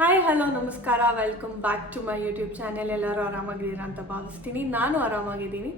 Hi hello ನಮಸ್ಕಾರ, welcome back to my YouTube channel. ಎಲ್ಲರೂ ಆರಾಮಾಗಿದ್ದೀರಾ ಅಂತ ಭಾವಿಸ್ತೀನಿ. ನಾನು ಆರಾಮಾಗಿದ್ದೀನಿ.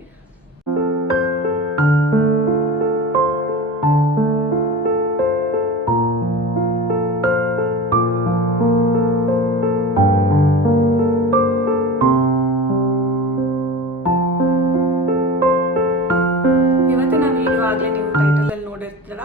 ಇವತ್ತಿನ ವಿಡಿಯೋ ಆಗಲೇ ನೀವು ಟೈಟಲಲ್ಲಿ ನೋಡಿರ್ತೀರ,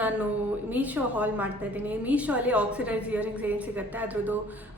ನಾನು ಮೀಶೋ ಹಾಲ್ ಮಾಡ್ತಾ ಇದ್ದೀನಿ. ಮೀಶೋ ಅಲ್ಲಿ ಆಕ್ಸಿಡೈಸ್ ಇಯರಿಂಗ್ಸ್ ಏನು ಸಿಗುತ್ತೆ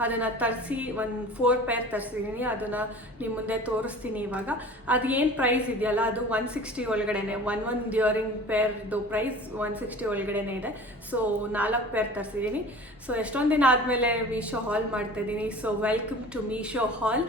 ಅದನ್ನು ತರಿಸಿ ಒಂದು 4 ಪೇರ್ ತರಿಸಿದ್ದೀನಿ. ಅದನ್ನು ನಿಮ್ಮ ಮುಂದೆ ತೋರಿಸ್ತೀನಿ. ಇವಾಗ ಅದು ಏನು ಪ್ರೈಸ್ ಇದೆಯಲ್ಲ ಅದು 160 ಒಳಗಡೆನೆ. ಒಂದು ಇಯರಿಂಗ್ ಪೇರ್ದು ಪ್ರೈಸ್ 160 ಒಳಗಡೆನೆ ಇದೆ. So 4 peer ತರಿಸಿದ್ದೀನಿ. ಸೊ ಎಷ್ಟೊಂದು ದಿನ ಆದಮೇಲೆ ಮೀಶೋ ಹಾಲ್ ಮಾಡ್ತಾ ಇದ್ದೀನಿ. So welcome to Meesho haul.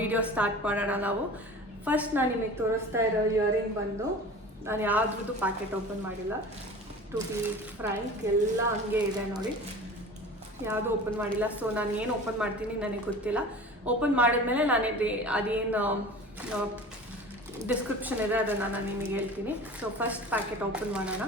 Video start ಮಾಡೋಣ ನಾವು. ಫಸ್ಟ್ ನಾನು ನಿಮಗೆ ತೋರಿಸ್ತಾ ಇರೋ ಇಯರಿಂಗ್ ಬಂದು, ನಾನು ಯಾವುದ್ರದ್ದು ಪ್ಯಾಕೆಟ್ ಓಪನ್ ಮಾಡಿಲ್ಲ. ಟು ಬಿ ಫ್ರ್ಯಾಂಕ್, ಎಲ್ಲ ಹಂಗೆ ಇದೆ ನೋಡಿ, ಯಾವುದೂ ಓಪನ್ ಮಾಡಿಲ್ಲ. ಸೊ ನಾನು ಏನು ಓಪನ್ ಮಾಡ್ತೀನಿ ನನಗೆ ಗೊತ್ತಿಲ್ಲ. ಓಪನ್ ಮಾಡಿದ್ಮೇಲೆ ಅದೇನು ಡಿಸ್ಕ್ರಿಪ್ಷನ್ ಇದೆ ಅದನ್ನು ನಾನು ನಿಮಗೆ ಹೇಳ್ತೀನಿ. ಸೊ ಫಸ್ಟ್ ಪ್ಯಾಕೆಟ್ ಓಪನ್ ಮಾಡೋಣ.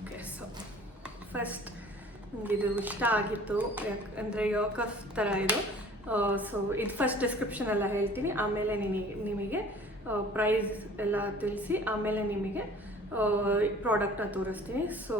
ಓಕೆ, ಸೊ ಫಸ್ಟ್ ಇದು ಇಷ್ಟ ಆಗಿತ್ತು, ಯಾಕಂದರೆ ಯೋಕಫ್ ಥರ ಇದು. ಸೊ ಇದು ಫಸ್ಟ್ ಡಿಸ್ಕ್ರಿಪ್ಷನ್ ಎಲ್ಲ ಹೇಳ್ತೀನಿ, ಆಮೇಲೆ ನಿಮಗೆ ಪ್ರೈಸ್ ಎಲ್ಲ ತಿಳಿಸಿ ಆಮೇಲೆ ನಿಮಗೆ ಪ್ರಾಡಕ್ಟ್ನ ತೋರಿಸ್ತೀನಿ. ಸೊ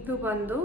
ಇದು ಬಂದು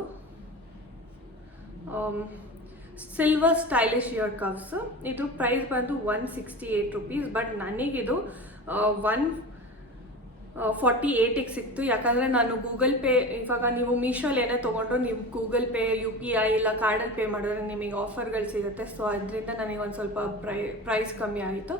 ಸಿಲ್ವರ್ ಸ್ಟೈಲಿಶ್ ಇಯರ್ ಕಫ್ಸ್. ಇದು ಪ್ರೈಸ್ ಬಂದು 168 ರುಪೀಸ್. ಬಟ್ ನನಗಿದು 148ಗೆ ಸಿಕ್ತು. ಯಾಕಂದರೆ ನಾನು ಗೂಗಲ್ ಪೇ, ಇವಾಗ ನೀವು ಮೀಶೋಲ್ಲಿ ಏನೇ ತೊಗೊಂಡ್ರು ನೀವು ಗೂಗಲ್ ಪೇ, UPI ಇಲ್ಲ ಕಾರ್ಡಲ್ಲಿ ಪೇ ಮಾಡಿದ್ರೆ ನಿಮಗೆ ಆಫರ್ಗಳು ಸಿಗುತ್ತೆ. ಸೊ ಅದರಿಂದ ನನಗೆ ಒಂದು ಸ್ವಲ್ಪ ಪ್ರೈಸ್ ಕಮ್ಮಿ ಆಯಿತು.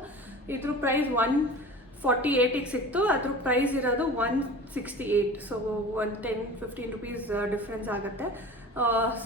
ಇದ್ರ ಪ್ರೈಸ್ 148ಗೆ ಸಿಕ್ತು. ಅದ್ರ ಪ್ರೈಸ್ ಇರೋದು 168. ಸೊ ಒಂದು 10-15 ರುಪೀಸ್ ಡಿಫ್ರೆನ್ಸ್ ಆಗುತ್ತೆ.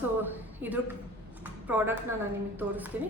ಸೊ ಇದ್ರ ಪ್ರಾಡಕ್ಟ್ನ ನಾನು ನಿಮಗೆ ತೋರಿಸ್ತೀನಿ.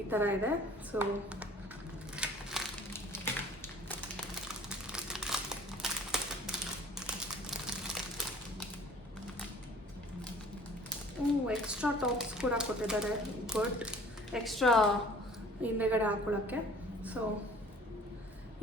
ಈ ಥರ ಇದೆ. ಸೊ ಎಕ್ಸ್ಟ್ರಾ ಟಾಪ್ಸ್ ಕೂಡ ಕೊಟ್ಟಿದ್ದಾರೆ, ಗುಡ್. ಎಕ್ಸ್ಟ್ರಾ ಹಿಂದೆಗಡೆ ಹಾಕೊಳ್ಳೋಕ್ಕೆ. ಸೊ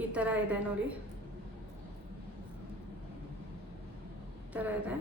ಈ ಥರ ಇದೆ ನೋಡಿ, ಈ ಥರ ಇದೆ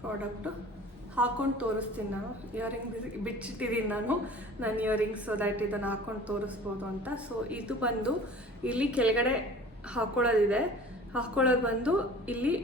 ಪ್ರಾಡಕ್ಟು. ಹಾಕ್ಕೊಂಡು ತೋರಿಸ್ತೀನಿ ನಾನು. ಇಯರಿಂಗ್ ಬಿಚ್ಚಿಟ್ಟಿದ್ದೀನಿ ನಾನು ಇಯರಿಂಗ್ಸ್, ಸೊ ದ್ಯಾಟ್ ಇದನ್ನು ಹಾಕ್ಕೊಂಡು ತೋರಿಸ್ಬೋದು ಅಂತ. ಸೊ ಇದು ಬಂದು ಇಲ್ಲಿ ಕೆಳಗಡೆ ಹಾಕ್ಕೊಳ್ಳೋದು ಬಂದು ಇಲ್ಲಿ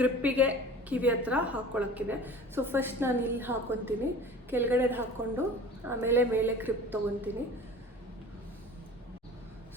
ಗ್ರಿಪ್ಪಿಗೆ ಕಿವಿ ಹತ್ರ ಹಾಕ್ಕೊಳ್ಳೋಕ್ಕಿದೆ. ಸೊ ಫಸ್ಟ್ ನಾನು ಇಲ್ಲಿ ಹಾಕ್ಕೊತೀನಿ, ಕೆಳಗಡೆ ಹಾಕ್ಕೊಂಡು ಆಮೇಲೆ ಮೇಲೆ ಗ್ರಿಪ್ ತೊಗೊತೀನಿ.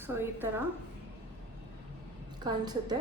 ಸೊ ಈ ಥರ ಕಾಣಿಸುತ್ತೆ,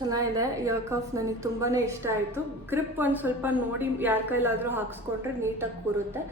ಚೆನ್ನಾಗಿದೆ. ಇಯರ್ ಕಫ್ ನನಗೆ ತುಂಬಾ ಇಷ್ಟ ಆಯಿತು. ಗ್ರಿಪ್ ಒಂದು ಸ್ವಲ್ಪ ನೋಡಿ ಯಾರ ಕೈಲಾದರೂ ಹಾಕ್ಸ್ಕೊಂಡ್ರೆ ನೀಟಾಗಿ ಕೂರುತ್ತೆ.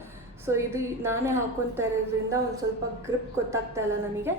ಸೊ ಇದು ನಾನೇ ಹಾಕ್ಕೊತಾ ಇರೋದ್ರಿಂದ ಒಂದು ಸ್ವಲ್ಪ ಗ್ರಿಪ್ ಗೊತ್ತಾಗ್ತಾ ಇಲ್ಲ ನನಗೆ.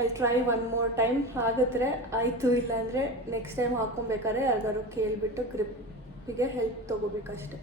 I try one more time. ಆಗಿದ್ರೆ ಆಯಿತು, ಇಲ್ಲಾಂದರೆ ನೆಕ್ಸ್ಟ್ ಟೈಮ್ ಹಾಕ್ಕೊಬೇಕಾದ್ರೆ ಯಾರಿಗಾದ್ರು ಕೇಳಿಬಿಟ್ಟು ಗ್ರಿಪ್ಪಿಗೆ ಹೆಲ್ಪ್ ತೊಗೋಬೇಕಷ್ಟೆ.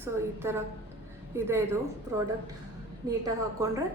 ಸೊ ಈ ಥರ ಇದೆ ಇದು ಪ್ರಾಡಕ್ಟ್. ನೀಟಾಗಿ ಹಾಕ್ಕೊಂಡ್ರೆ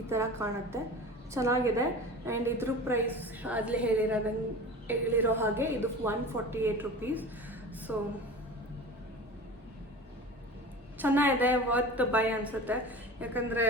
ಈ ಥರ ಕಾಣುತ್ತೆ, ಚೆನ್ನಾಗಿದೆ. ಆ್ಯಂಡ್ ಇದ್ರ ಪ್ರೈಸ್ ಆಗಲೇ ಹೇಳಿರೋ ಹಾಗೆ ಇದು 148 ರುಪೀಸ್. ಸೊ ಚೆನ್ನಾಗಿದೆ, ವರ್ತ್ ಬೈ ಅನಿಸುತ್ತೆ. ಯಾಕಂದರೆ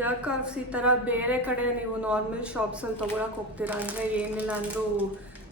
ಯಾಕಫ್ಸ್ ಈ ಥರ ಬೇರೆ ಕಡೆ ನೀವು ನಾರ್ಮಲ್ ಶಾಪ್ಸಲ್ಲಿ ತೊಗೊಳಕ್ಕೆ ಹೋಗ್ತೀರಾ ಅಂದರೆ ಏನಿಲ್ಲ ಅಂದರೂ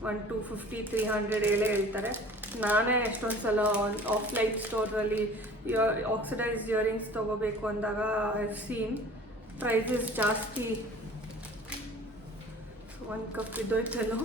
250-300 ಹೇಳ್ತಾರೆ. ನಾನೇ ಎಷ್ಟೊಂದು ಸಲ ಆಫ್ಲೈನ್ ಸ್ಟೋರಲ್ಲಿ ಆಕ್ಸಿಡೈಸ್ ಇಯರಿಂಗ್ಸ್ ತೊಗೋಬೇಕು ಅಂದಾಗ ಐ ಹ್ಯಾವ್ ಸೀನ್ ಪ್ರೈಸಸ್ ಜಾಸ್ತಿ. ಸೊ ಒಂದು ಕಪ್ ಇದ್ದೋಯ್ತಲ್ಲೋ.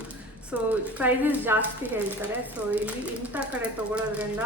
ಸೊ ಪ್ರೈಸಸ್ ಜಾಸ್ತಿ ಹೇಳ್ತಾರೆ. ಸೊ ಇಲ್ಲಿ ಇಂಥ ಕಡೆ ತೊಗೊಳೋದ್ರಿಂದ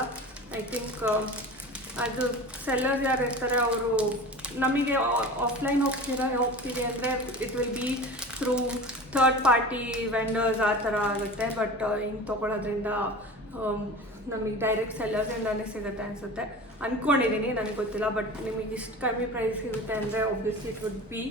ಐ ಥಿಂಕ್ ಅದು ಸೆಲ್ಲರ್ಸ್ ಯಾರು ಇರ್ತಾರೆ ಅವರು ನಮಗೆ ಆಫ್ಲೈನ್ ಹೋಗ್ತೀವಿ ಅಂದರೆ it will be through third party vendors ಆ ಥರ ಆಗುತ್ತೆ. ಬಟ್ ಹಿಂಗೆ ತೊಗೊಳೋದ್ರಿಂದ ನಮಗೆ ಡೈರೆಕ್ಟ್ ಸೆಲ್ಲರ್ಸಿಂದಾನೇ ಸಿಗುತ್ತೆ ಅನಿಸುತ್ತೆ, ಅಂದ್ಕೊಂಡಿದ್ದೀನಿ, ನನಗೆ ಗೊತ್ತಿಲ್ಲ. ಬಟ್ ನಿಮಗೆ ಇಷ್ಟು ಕಮ್ಮಿ ಪ್ರೈಸ್ ಸಿಗುತ್ತೆ ಅಂದರೆ obviously it would be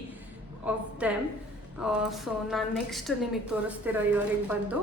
of them. So ನಾನು ನೆಕ್ಸ್ಟ್ ನಿಮಗೆ ತೋರಿಸ್ತಿರೋ ಇಯರಿಂಗ್ ಬಂದು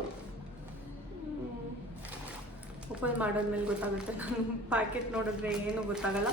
ಓಪನ್ ಮಾಡೋದ್ಮೇಲೆ ಗೊತ್ತಾಗುತ್ತೆ. ನಾನು ಪ್ಯಾಕೆಟ್ ನೋಡಿದ್ರೆ ಏನೂ ಗೊತ್ತಾಗಲ್ಲ.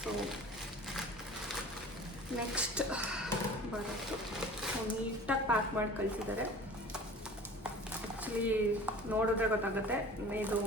ಸೊ ನೆಕ್ಸ್ಟ್ ಬರುತ್ತೆ, ನೀಟಾಗಿ ಪ್ಯಾಕ್ ಮಾಡಿ ಕಳಿಸಿದ್ದಾರೆ. ಆ್ಯಕ್ಚುಲಿ ನೋಡಿದ್ರೆ ಗೊತ್ತಾಗುತ್ತೆ. ಇದು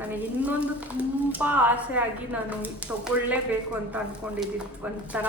ನನಗೆ ಇನ್ನೊಂದು ತುಂಬ ಆಸೆಯಾಗಿ ನಾನು ತೊಗೊಳ್ಳೇಬೇಕು ಅಂತ ಅಂದ್ಕೊಂಡಿದ್ದು ಒಂಥರ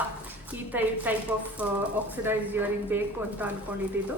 ಈ ಟೈಪ್ ಆಫ್ ಆಕ್ಸಿಡೈಸ್ ಇಯರಿಂಗ್ ಬೇಕು ಅಂತ ಅಂದ್ಕೊಂಡಿದ್ದು.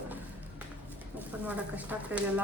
ಓಪನ್ ಮಾಡೋಕ್ಕೆ ಕಷ್ಟ ಆಗ್ತಾಯಿದೆಯಲ್ಲ.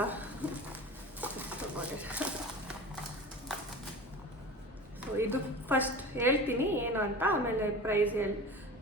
ಸೊ ಇದು ಫಸ್ಟ್ ಹೇಳ್ತೀನಿ ಏನು ಅಂತ, ಆಮೇಲೆ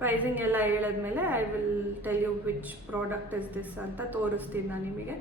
ಪ್ರೈಸಿಂಗ್ ಎಲ್ಲ ಹೇಳಿದ್ಮೇಲೆ I will tell you which product is this ಅಂತ ತೋರಿಸ್ತೀನಿ ನಾನು ನಿಮಗೆ.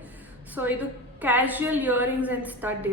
ಸೊ ಇದು ಕ್ಯಾಶುಯಲ್ ಇಯರಿಂಗ್ಸ್ ಆ್ಯಂಡ್ ಸ್ಟಡ್.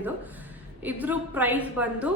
ಇದ್ರ ಪ್ರೈಸ್ ಬಂದು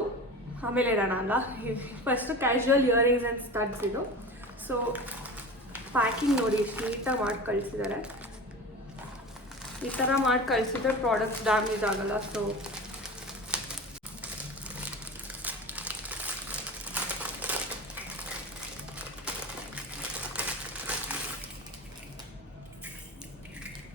ಆಮೇಲೆ ಇಡೋಣ ಅಲ್ಲ, first casual earrings and studs ಇದು. ಸೊ ಪ್ಯಾಕಿಂಗ್ ನೋಡಿ ಎಷ್ಟು ನೀಟಾಗಿ ಮಾಡಿ ಕಳಿಸಿದ್ದಾರೆ. ಈ ಥರ ಮಾಡಿ ಕಳಿಸಿದ್ರೆ ಪ್ರಾಡಕ್ಟ್ಸ್ ಡ್ಯಾಮೇಜ್ ಆಗಲ್ಲ. ಸೊ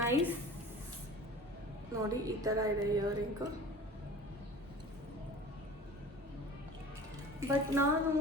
ನೈಸ್ ನೋಡಿ, ಈ ಥರ ಇದೆ ಇಯರಿಂಗು. ಬಟ್ ನಾನು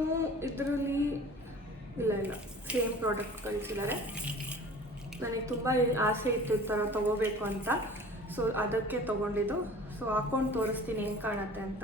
ಇದರಲ್ಲಿ ಇಲ್ಲ ಸೇಮ್ ಪ್ರಾಡಕ್ಟ್ ಕಳಿಸಿದ್ದಾರೆ. ನನಗೆ ತುಂಬ ಆಸೆ ಇತ್ತು ಈ ಥರ ತೊಗೋಬೇಕು ಅಂತ, ಸೊ ಅದಕ್ಕೆ ತೊಗೊಂಡಿದ್ದು. ಸೊ ಹಾಕೊಂಡು ತೋರಿಸ್ತೀನಿ ಹೆಂಗೆ ಕಾಣುತ್ತೆ ಅಂತ.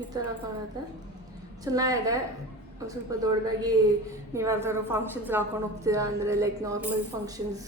ಈ ಥರ ಕಾಣುತ್ತೆ, ಚೆನ್ನಾಗಿದೆ. ಸ್ವಲ್ಪ ದೊಡ್ಡದಾಗಿ ನೀವು ಯಾವ್ದಾದ್ರು ಫಂಕ್ಷನ್ಸ್ಗೆ ಹಾಕೊಂಡು ಹೋಗ್ತೀರಾ ಅಂದರೆ ಲೈಕ್ ನಾರ್ಮಲ್ ಫಂಕ್ಷನ್ಸ್,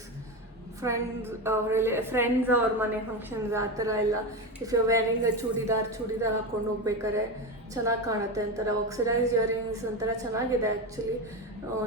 ಫ್ರೆಂಡ್ಸ್ ಅವ್ರ ಮನೆ ಫಂಕ್ಷನ್ಸ್ ಆ ಥರ ಎಲ್ಲ, ಇಫ್ ಯು ವೇರಿಂಗ್ ಚೂಡಿದಾರ್ ಹಾಕ್ಕೊಂಡು ಹೋಗ್ಬೇಕಾದ್ರೆ ಚೆನ್ನಾಗಿ ಕಾಣುತ್ತೆ. ಒಂಥರ ಆಕ್ಸಿಡೈಸ್ ಇಯರಿಂಗ್ಸ್ ಒಂಥರ ಚೆನ್ನಾಗಿದೆ ಆ್ಯಕ್ಚುಲಿ.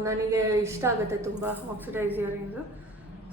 ನನಗೆ ಇಷ್ಟ ಆಗುತ್ತೆ ತುಂಬ ಆಕ್ಸಿಡೈಸ್ ಇಯರಿಂಗ್ಸು.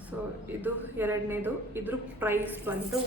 ಸೊ ಇದು ಎರಡನೇದು. ಇದ್ರ ಪ್ರೈಸ್ ಬಂದು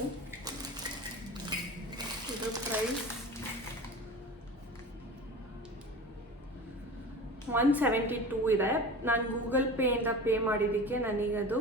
$172 ಇದೆ. ನಾನು ಗೂಗಲ್ ಪೇಯಿಂದ ಪೇ ಮಾಡಿದ್ದಕ್ಕೆ ನನಗದು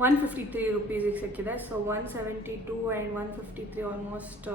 $153 ಸಿಕ್ಕಿದೆ. So 172 and 153 almost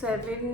17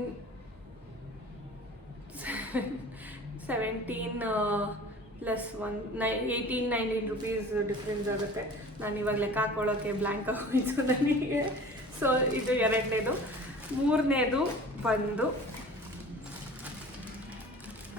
plus 18-19 rupees difference ಆಗುತ್ತೆ. ನಾನು ಇವಾಗ ಲೆಕ್ಕ ಹಾಕೊಳ್ಳೋಕ್ಕೆ ಬ್ಲ್ಯಾಂಕ್ ಆಗೋಯ್ತು ನನಗೆ. ಸೊ ಇದು ಎರಡನೇದು. ಮೂರನೇದು ಬಂದು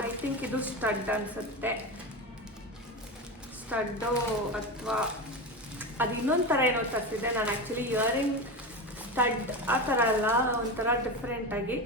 ಐ ಥಿಂಕ್ ಇದು ಸ್ಟಡ್ ಅನಿಸುತ್ತೆ. ಸ್ಟಡ್ಡು ಅಥವಾ ಅದು ಇನ್ನೊಂದು ಥರ ಏನೋ ತರಿಸಿದೆ ನಾನು. ಆ್ಯಕ್ಚುಲಿ ಇಯರಿಂಗ್ ಸ್ಟಡ್ ಆ ಥರ ಅಲ್ಲ, ಒಂಥರ ಡಿಫ್ರೆಂಟಾಗಿ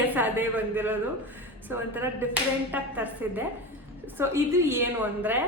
ಎಸ್ ಅದೇ ಬಂದಿರೋದು. ಸೊ ಒಂಥರ ಡಿಫ್ರೆಂಟಾಗಿ ತರಿಸಿದ್ದೆ. ಸೊ ಇದು ಏನು ಅಂದರೆ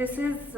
ದಿಸ್ ಈಸ್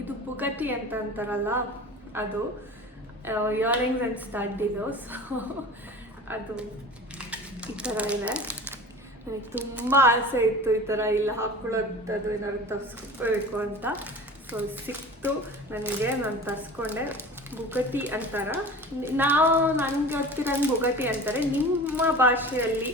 ಇದು ಬುಗಟಿ ಅಂತ ಅಂತಾರಲ್ಲ ಅದು ಇಯರಿಂಗ್ಸ್ ಆ್ಯಂಡ್ ಸ್ಟಡ್ ಇದು. ಸೊ ಅದು ಈ ಥರ ಇದೆ. ನನಗೆ ತುಂಬ ಆಸೆ ಇತ್ತು ಈ ಥರ ಇಲ್ಲ ಹಾಕ್ಕೊಳ್ಳೋದು ಏನಾದ್ರು ತರಿಸ್ಕೋಬೇಕು ಅಂತ. ಸೊ ಸಿಕ್ತು ನನಗೆ, ನಾನು ತರಿಸ್ಕೊಂಡೆ. ಬುಗಟಿ ಅಂತಾರ, ನನಗೆ ಗೊತ್ತಿರೋಂಗೆ ಬುಗಟಿ ಅಂತಾರೆ. ನಿಮ್ಮ ಭಾಷೆಯಲ್ಲಿ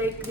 ಲೈಕ್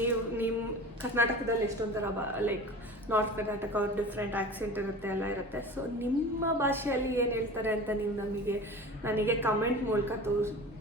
ನಿಮ್ಮ ಕರ್ನಾಟಕದಲ್ಲಿ ಎಷ್ಟೊಂಥರ ಲೈಕ್ ನಾರ್ತ್ ಕರ್ನಾಟಕ ಅವ್ರ ಡಿಫ್ರೆಂಟ್ ಆ್ಯಕ್ಸೆಂಟ್ ಇರುತ್ತೆ, ಎಲ್ಲ ಇರುತ್ತೆ. ಸೊ ನಿಮ್ಮ ಭಾಷೆಯಲ್ಲಿ ಏನು ಹೇಳ್ತಾರೆ ಅಂತ ನೀವು ನನಗೆ ಕಮೆಂಟ್ ಮೂಲಕ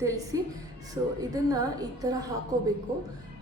ತಿಳಿಸಿ. ಸೊ ಇದನ್ನು ಈ ಥರ ಹಾಕೋಬೇಕು,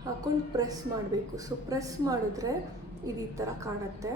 ಹಾಕ್ಕೊಂಡು ಪ್ರೆಸ್ ಮಾಡಬೇಕು. ಸೊ ಪ್ರೆಸ್ ಮಾಡಿದ್ರೆ ಇದು ಈ ಥರ ಕಾಣುತ್ತೆ.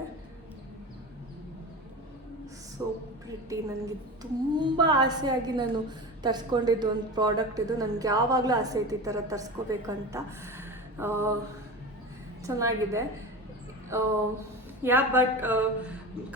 So pretty. ನನಗೆ ತುಂಬ ಆಸೆಯಾಗಿ ನಾನು ತರಿಸ್ಕೊಂಡಿದ್ದು ಒಂದು ಪ್ರಾಡಕ್ಟ್ ಇದು. ನನಗೆ ಯಾವಾಗಲೂ ಆಸೆ ಇತ್ತು ಈ ಥರ ತರಿಸ್ಕೋಬೇಕಂತ. ಚೆನ್ನಾಗಿದೆ. But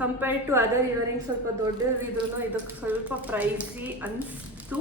compare to other earring ಸ್ವಲ್ಪ ದೊಡ್ಡದಿದ್ರೂ ಇದಕ್ಕೆ ಸ್ವಲ್ಪ ಪ್ರೈಸಿ ಅನಿಸ್ತು.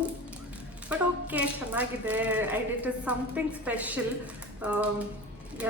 ಬಟ್ ಓಕೆ, ಚೆನ್ನಾಗಿದೆ. And it is something special.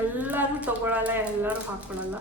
ಎಲ್ಲರೂ ತೊಗೊಳಲ್ಲ, ಎಲ್ಲರೂ ಹಾಕ್ಕೊಳ್ಳಲ್ಲ.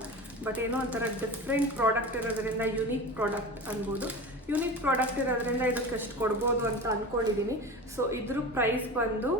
ಬಟ್ ಏನೋ ಒಂಥರ ಡಿಫ್ರೆಂಟ್ ಪ್ರಾಡಕ್ಟ್ ಇರೋದ್ರಿಂದ ಯುನೀಕ್ ಪ್ರಾಡಕ್ಟ್ ಅನ್ಬೋದು. ಯೂನಿಕ್ ಪ್ರಾಡಕ್ಟ್ ಇರೋದ್ರಿಂದ ಇದಕ್ಕೆ ಎಷ್ಟು ಕೊಡ್ಬೋದು ಅಂತ ಅಂದ್ಕೊಂಡಿದ್ದೀನಿ. ಸೊ ಇದ್ರ ಪ್ರೈಸ್ ಬಂದು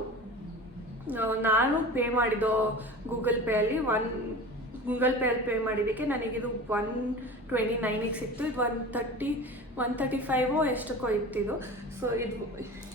ನಾನು ಪೇ ಮಾಡಿದ್ದು ಗೂಗಲ್ ಪೇಯಲ್ಲಿ ಪೇ ಮಾಡಿದ್ದಕ್ಕೆ ನನಗಿದು 129 ಸಿಕ್ತು. ಇದು 135 ಎಷ್ಟಕ್ಕೋ ಇತ್ತಿದು. ಸೊ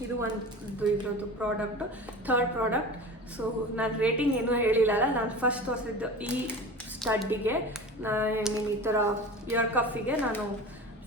ಇದು ಒಂದು ಇದ್ರದ್ದು ಪ್ರಾಡಕ್ಟು, ಥರ್ಡ್ ಪ್ರಾಡಕ್ಟ್. ಸೊ ನಾನು ರೇಟಿಂಗ್ ಏನೂ ಹೇಳಿಲ್ಲಲ್ಲ. ನಾನು ಫಸ್ಟ್ ಹೊಸದ್ದು ಈ ಸ್ಟಡ್ಡಿಗೆ, ನಾನು ಈ ಥರ ಇಯರ್ ಕಫಿಗೆ ನಾನು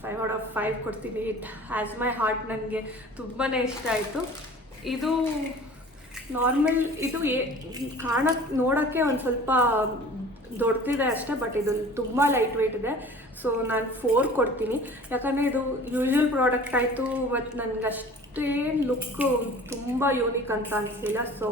5/5 ಕೊಡ್ತೀನಿ. It has my heart. ನನಗೆ ತುಂಬಾ ಇಷ್ಟ ಆಯಿತು. ಇದು ನಾರ್ಮಲ್, ಇದು ನೋಡೋಕ್ಕೆ ಒಂದು ಸ್ವಲ್ಪ ದೊಡ್ಡದಿದೆ ಅಷ್ಟೇ, ಬಟ್ ಇದು ತುಂಬ ಲೈಟ್ ವೆಯ್ಟ್ ಇದೆ. ಸೊ ನಾನು 4 ಕೊಡ್ತೀನಿ. ಯಾಕಂದರೆ ಇದು ಯೂಶ್ವಲ್ ಪ್ರಾಡಕ್ಟ್ ಆಯಿತು, ಮತ್ತು ನನಗೆ ಅಷ್ಟೇನು ಲುಕ್ಕು ತುಂಬ ಯೂನಿಕ್ ಅಂತ ಅನಿಸ್ಲಿಲ್ಲ. ಸೊ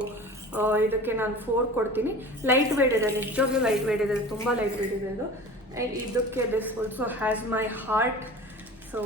ಇದಕ್ಕೆ ನಾನು 4 ಕೊಡ್ತೀನಿ. ಲೈಟ್ ವೇಟ್ ಇದೆ, ನಿಜವಾಗ್ಲೂ ಲೈಟ್ ವೇಟ್ ಇದೆ, ತುಂಬ ಲೈಟ್ ವೇಟ್ ಇದೆ ಇದು. ಆ್ಯಂಡ್ ಇದಕ್ಕೆ this also has my heart, so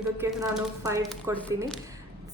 ಇದಕ್ಕೆ ನಾನು 5 ಕೊಡ್ತೀನಿ.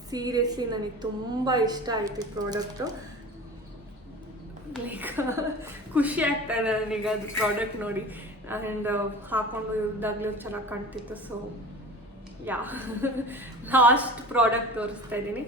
ಸೀರಿಯಸ್ಲಿ ನನಗೆ ತುಂಬ ಇಷ್ಟ ಆಯಿತು ಈ ಪ್ರಾಡಕ್ಟು. ಲೈಕ್ ಖುಷಿ ಆಗ್ತಾಯಿದೆ ನನಗೆ ಅದು ಪ್ರಾಡಕ್ಟ್ ನೋಡಿ. ಆ್ಯಂಡ್ ಹಾಕೊಂಡು ಇದ್ದಾಗಲೂ ಚೆನ್ನಾಗಿ ಕಾಣ್ತಿತ್ತು. ಸೊ ಯಾ ಲಾಸ್ಟ್ ಪ್ರಾಡಕ್ಟ್ ತೋರಿಸ್ತಾ ಇದ್ದೀನಿ.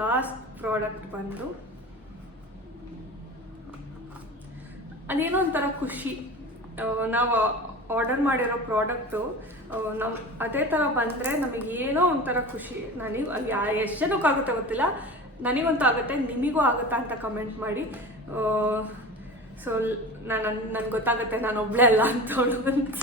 ಲಾಸ್ಟ್ ಪ್ರಾಡಕ್ಟ್ ಬಂದು ಅದೇನೋ ಒಂಥರ ಖುಷಿ. ನಾವು ಆರ್ಡರ್ ಮಾಡಿರೋ ಪ್ರಾಡಕ್ಟು ನಾವು ಅದೇ ಥರ ಬಂದರೆ ನಮಗೇನೋ ಒಂಥರ ಖುಷಿ. ನನಗೆ ಎಷ್ಟು ಜನಕ್ಕಾಗುತ್ತೆ ಗೊತ್ತಿಲ್ಲ, ನನಗಂತೂ ಆಗುತ್ತೆ, ನಿಮಗೂ ಆಗುತ್ತಾ ಅಂತ ಕಮೆಂಟ್ ಮಾಡಿ. ಸೊ ನನಗೆ ಗೊತ್ತಾಗುತ್ತೆ ನಾನು ಒಬ್ಬಳೇ ಅಲ್ಲ ಅಂತವಳು ಅಂತ.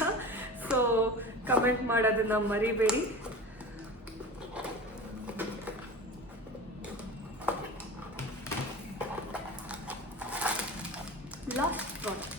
ಸೊ ಕಮೆಂಟ್ ಮಾಡೋದನ್ನ ಮರಿಬೇಡಿ. Last product.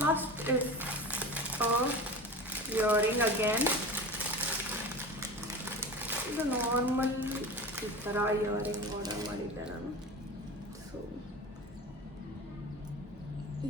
Last is a earring again. ಇದು ನಾರ್ಮಲ್ ಈ ಥರ ಇಯರಿಂಗ್ ಆರ್ಡರ್ ಮಾಡಿದ್ದೆ ನಾನು. ಸೊ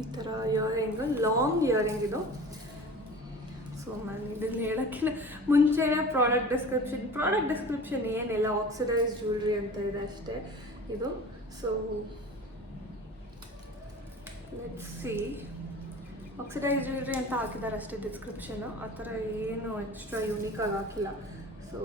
ಈ ಥರ ಇಯರಿಂಗ್, ಲಾಂಗ್ ಇಯರಿಂಗ್ ಇದು. ಸೊ ನಾನು ಇದನ್ನು ಹೇಳೋಕ್ಕಿಂತ ಮುಂಚೆನೇ ಪ್ರಾಡಕ್ಟ್ ಡಿಸ್ಕ್ರಿಪ್ಷನ್ ಏನಿಲ್ಲ, ಆಕ್ಸಿಡೈಸ್ ಜ್ಯುವೆಲ್ರಿ ಅಂತ ಇದೆ ಅಷ್ಟೇ ಇದು. So let's see, oxidise jewellery ಅಂತ ಹಾಕಿದ್ದಾರೆ ಅಷ್ಟೇ ಡಿಸ್ಕ್ರಿಪ್ಷನು. ಆ ಥರ ಏನು ಎಕ್ಸ್ಟ್ರಾ ಯೂನಿಕಾಗಿ ಹಾಕಿಲ್ಲ. ಸೊ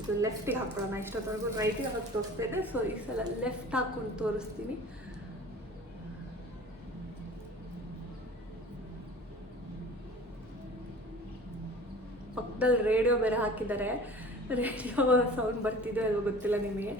ಇದು ಲೆಫ್ಟಿಗೆ ಹಾಕೊಳ್ಳೋಣ. ಇಷ್ಟೊತ್ತವರೆಗೂ ರೈಟಿಗೆ ಹಾಕಿ ತೋರಿಸ್ತಾ ಇದೆ. ಸೊ ಈ ಸಲ ಲೆಫ್ಟ್ ಹಾಕ್ಕೊಂಡು ತೋರಿಸ್ತೀನಿ. ಪಕ್ಕದಲ್ಲಿ ರೇಡಿಯೋ ಬೇರೆ ಹಾಕಿದ್ದಾರೆ, ರೇಡಿಯೋ ಸೌಂಡ್ ಬರ್ತಿದೆಯೋ ಅಲ್ವೋ ಗೊತ್ತಿಲ್ಲ ನಿಮಗೆ.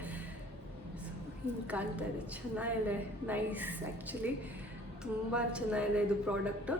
ಸೊ ಹಿಂಗೆ ಕಾಣ್ತಾ ಇದೆ, ಚೆನ್ನಾಗಿದೆ, ನೈಸ್. ಆ್ಯಕ್ಚುಲಿ ತುಂಬ ಚೆನ್ನಾಗಿದೆ ಇದು ಪ್ರಾಡಕ್ಟು.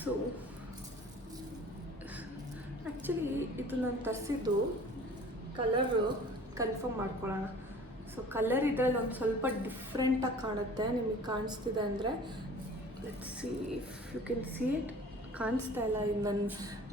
ಸೊ ಆ್ಯಕ್ಚುಲಿ ಇದು ನಾನು ತರಿಸಿದ್ದು ಕಲರು ಕನ್ಫರ್ಮ್ ಮಾಡ್ಕೊಳ್ಳೋಣ. ಸೊ ಕಲರ್ ಇದರಲ್ಲಿ ಒಂದು ಸ್ವಲ್ಪ ಡಿಫ್ರೆಂಟಾಗಿ ಕಾಣುತ್ತೆ. ನಿಮಗೆ ಕಾಣಿಸ್ತಿದೆ ಅಂದರೆ let's see if you can see it. ಕಾಣಿಸ್ತಾ ಇಲ್ಲ, ಈಗ ನನ್ನ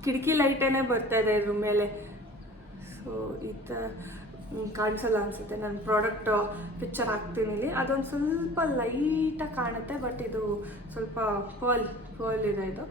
ಕಿಟಕಿ ಲೈಟೇನೇ ಬರ್ತಾ ಇದೆ ಇದ್ರ ಮೇಲೆ. ಸೊ ಈ ಥರ ಕಾಣಿಸಲ್ಲ ಅನಿಸುತ್ತೆ. ನಾನು ಪ್ರಾಡಕ್ಟ್ ಪಿಕ್ಚರ್ ಹಾಕ್ತೀನಿ ಇಲ್ಲಿ. ಅದೊಂದು ಸ್ವಲ್ಪ ಲೈಟಾಗಿ ಕಾಣುತ್ತೆ, ಬಟ್ ಇದು ಸ್ವಲ್ಪ ಪರ್ಲ್ ಇದೆ ಇದು.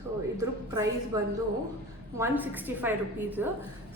ಸೊ ಇದ್ರ ಪ್ರೈಸ್ ಬಂದು 165 ರುಪೀಸು.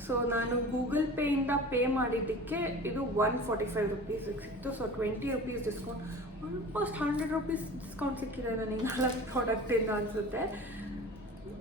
ಸೊ ನಾನು ಗೂಗಲ್ ಪೇಯಿಂದ ಪೇ ಮಾಡಿದ್ದಕ್ಕೆ ಇದು 145 ರುಪೀಸಿಗೆ ಸಿಕ್ತು. So 20 rupees discount, almost 100 rupees discount ಸಿಕ್ಕಿದೆ ನನಗೆ 4 ಪ್ರಾಡಕ್ಟಿಂದ ಅನಿಸುತ್ತೆ.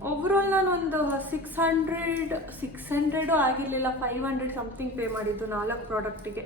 ಓವರಾಲ್ ನಾನು ಒಂದು 600 ಆಗಿರಲಿಲ್ಲ, 500 ಸಮಥಿಂಗ್ ಪೇ ಮಾಡಿದ್ದು 4 ಪ್ರಾಡಕ್ಟಿಗೆ.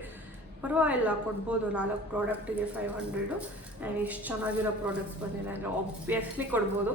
ಪರವಾಗಿಲ್ಲ, ಕೊಡ್ಬೋದು 4 ಪ್ರಾಡಕ್ಟಿಗೆ 500. ಆ್ಯಂಡ್ ಇಷ್ಟು ಚೆನ್ನಾಗಿರೋ ಪ್ರಾಡಕ್ಟ್ಸ್ ಬಂದಿದೆ ಅಂದರೆ ಆಬ್ವಿಯಸ್ಲಿ ಕೊಡ್ಬೋದು.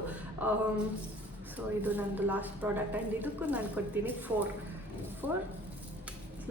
ಸೊ ಇದು ನಂದು ಲಾಸ್ಟ್ ಪ್ರಾಡಕ್ಟ್. ಆ್ಯಂಡ್ ಇದಕ್ಕೂ ನಾನು ಕೊಡ್ತೀನಿ 4.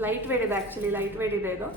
ಲೈಟ್ ವೇಟ್ ಇದೆ, ಆ್ಯಕ್ಚುಲಿ ಲೈಟ್ ವೇಟ್ ಇದೆ ಇದು.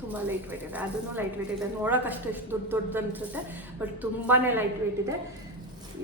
ತುಂಬ ಲೈಟ್ ವೇಟ್ ಇದೆ, ಅದೂ ಲೈಟ್ ವೇಟ್ ಇದೆ. ನೋಡೋಕ್ಕಷ್ಟು ಎಷ್ಟು ದೊಡ್ಡದು ಅನಿಸುತ್ತೆ, ಬಟ್ ತುಂಬಾ ಲೈಟ್ ವೇಟ್ ಇದೆ.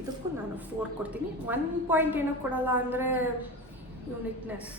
ಇದಕ್ಕೂ ನಾನು 4 ಕೊಡ್ತೀನಿ. 1 ಪಾಯಿಂಟ್ ಏನೋ ಕೊಡಲ್ಲ ಅಂದರೆ ಯೂನಿಕ್ನೆಸ್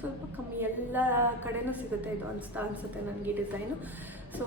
ಸ್ವಲ್ಪ ಕಮ್ಮಿ. ಎಲ್ಲ ಕಡೆನೂ ಸಿಗುತ್ತೆ ಇದು ಅನಿಸುತ್ತೆ ನನಗೆ ಡಿಸೈನು. ಸೊ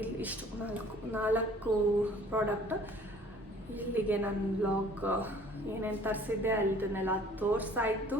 ಇಲ್ಲಿ ಇಷ್ಟು 4 ಪ್ರಾಡಕ್ಟ್. ಇಲ್ಲಿಗೆ ನನ್ನ ಬ್ಲಾಗ್ ಏನೇನು ತರಿಸಿದ್ದೆ ಅದನ್ನೆಲ್ಲ ತೋರಿಸಾಯಿತು.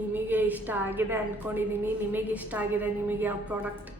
ನಿಮಗೆ ಇಷ್ಟ ಆಗಿದೆ ಅಂದ್ಕೊಂಡಿದ್ದೀನಿ. ನಿಮಗೆ ಇಷ್ಟ ಆಗಿದೆ, ನಿಮಗೆ ಯಾವ ಪ್ರಾಡಕ್ಟ್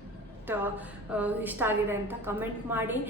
ಇಷ್ಟ ಆಗಿದೆ ಅಂತ ಕಮೆಂಟ್ ಮಾಡಿ.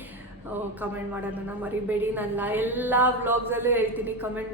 ಕಮೆಂಟ್ ಮಾಡೋದನ್ನು ಮರಿಬೇಡಿ. ನಾನು ಎಲ್ಲ ವ್ಲಾಗ್ಸಲ್ಲೂ ಹೇಳ್ತೀನಿ ಕಮೆಂಟ್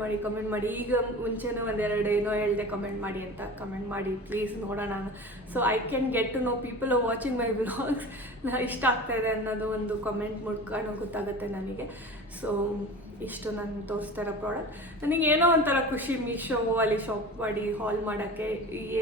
ಮಾಡಿ. ಈಗ ಮುಂಚೆನೂ ಒಂದೆರಡು ಏನೋ ಹೇಳಿದೆ ಕಮೆಂಟ್ ಮಾಡಿ ಅಂತ. ಕಮೆಂಟ್ ಮಾಡಿ ಪ್ಲೀಸ್, ನೋಡೋಣ. So I can get to know people are watching my vlogs. ಇಷ್ಟ ಆಗ್ತಾಯಿದೆ ಅನ್ನೋದು ಒಂದು ಕಮೆಂಟ್ ಮುಡ್ಕೊಂಡು ಗೊತ್ತಾಗುತ್ತೆ ನನಗೆ. ಸೊ ಇಷ್ಟು ನಾನು ತೋರಿಸ್ತಾ ಇರೋ ಪ್ರಾಡಕ್ಟ್. ನನಗೆ ಏನೋ ಒಂಥರ ಖುಷಿ ಮೀಶೋ ಅಲ್ಲಿ ಶಾಪ್ ಮಾಡಿ ಹಾಲ್ ಮಾಡೋಕ್ಕೆ.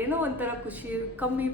ಏನೋ ಒಂಥರ ಖುಷಿ, ಕಮ್ಮಿ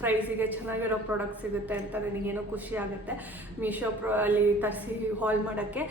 ಪ್ರೈಸಿಗೆ ಚೆನ್ನಾಗಿರೋ ಪ್ರಾಡಕ್ಟ್ ಸಿಗುತ್ತೆ ಅಂತ ನನಗೇನೋ ಖುಷಿ ಆಗುತ್ತೆ ಮೀಶೋ ಅಲ್ಲಿ ತರಿಸಿ ಹಾಲ್ ಮಾಡೋಕ್ಕೆ.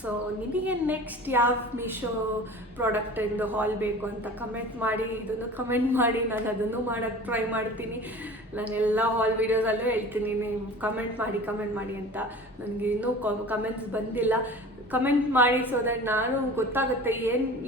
ಸೊ ನಿಮಗೆ ನೆಕ್ಸ್ಟ್ ಯಾವ ಮೀಶೋ ಪ್ರಾಡಕ್ಟಿಂದು ಹಾಲ್ ಬೇಕು ಅಂತ ಕಮೆಂಟ್ ಮಾಡಿ. ಇದನ್ನು ಕಮೆಂಟ್ ಮಾಡಿ, ನಾನು ಅದನ್ನು ಮಾಡೋಕ್ಕೆ ಟ್ರೈ ಮಾಡ್ತೀನಿ. ನಾನೆಲ್ಲ ಹಾಲ್ ವೀಡಿಯೋಸಲ್ಲೂ ಹೇಳ್ತೀನಿ ನೀವು ಕಮೆಂಟ್ ಮಾಡಿ ಅಂತ. ನನಗೆ ಇನ್ನೂ ಕಮೆಂಟ್ಸ್ ಬಂದಿಲ್ಲ. ಕಮೆಂಟ್ ಮಾಡಿ, ಸೊ ದಟ್ ನಾನು ಗೊತ್ತಾಗುತ್ತೆ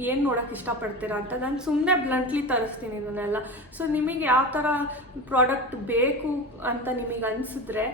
ಏನು ನೋಡೋಕ್ಕೆ ಇಷ್ಟಪಡ್ತೀರಾ ಅಂತ. ನಾನು ಸುಮ್ಮನೆ ಬ್ಲಂಟ್ಲಿ ತರಿಸ್ತೀನಿ ಇದನ್ನೆಲ್ಲ. ಸೊ ನಿಮಗೆ ಯಾವ ಥರ ಪ್ರಾಡಕ್ಟ್ ಬೇಕು ಅಂತ ನಿಮಗೆ ಅನಿಸಿದ್ರೆ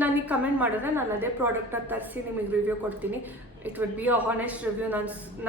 ನನಗೆ ಕಮೆಂಟ್ ಮಾಡಿದ್ರೆ ನಾನು ಅದೇ ಪ್ರಾಡಕ್ಟನ್ನು ತರಿಸಿ ನಿಮಗೆ ರಿವ್ಯೂ ಕೊಡ್ತೀನಿ. It would be a honest review.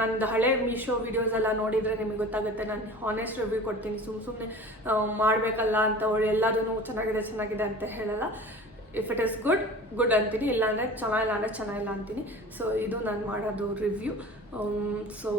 ನಂದು ಹಳೆ ಮೀಶೋ ವೀಡಿಯೋಸ್ ಎಲ್ಲ ನೋಡಿದರೆ ನಿಮಗೆ ಗೊತ್ತಾಗುತ್ತೆ. ನಾನು ಹಾನೆಸ್ಟ್ ರಿವ್ಯೂ ಕೊಡ್ತೀನಿ, ಸುಮ್ಮನೆ ಮಾಡಬೇಕಲ್ಲ ಅಂತ ಎಲ್ಲದೂ ಚೆನ್ನಾಗಿದೆ ಅಂತ ಹೇಳಲ್ಲ. ಇಫ್ ಇಟ್ ಇಸ್ ಗುಡ್ ಅಂತೀನಿ, ಇಲ್ಲಾಂದರೆ ಚೆನ್ನಾಗಿಲ್ಲ ಅಂತೀನಿ. ಸೊ ಇದು ನಾನು ಮಾಡೋದು ರಿವ್ಯೂ. ಸೊ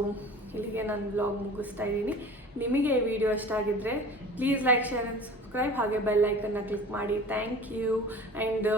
ಇಲ್ಲಿಗೆ ನಾನು ವ್ಲಾಗ್ ಮುಗಿಸ್ತಾ ಇದ್ದೀನಿ. ನಿಮಗೆ ಈ ವಿಡಿಯೋ ಇಷ್ಟ ಆಗಿದ್ದರೆ please like, share and subscribe, ಹಾಗೆ ಬೆಲ್ ಐಕನ್ನ ಕ್ಲಿಕ್ ಮಾಡಿ. Thank you. ಆ್ಯಂಡ್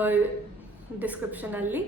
ಡಿಸ್ಕ್ರಿಪ್ಷನಲ್ಲಿ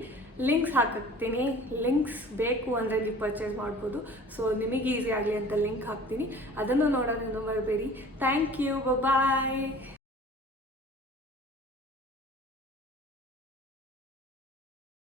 ಲಿಂಕ್ಸ್ ಹಾಕ್ತೀನಿ. ಲಿಂಕ್ಸ್ ಬೇಕು ಅಂದರೆ ನೀವು ಪರ್ಚೇಸ್ ಮಾಡ್ಬೋದು. ಸೊ ನಿಮಗೆ ಈಸಿ ಆಗಲಿ ಅಂತ ಲಿಂಕ್ ಹಾಕ್ತೀನಿ, ಅದನ್ನು ನೋಡೋದನ್ನು ಮರಿಬೇಡಿ. Thank you, bye.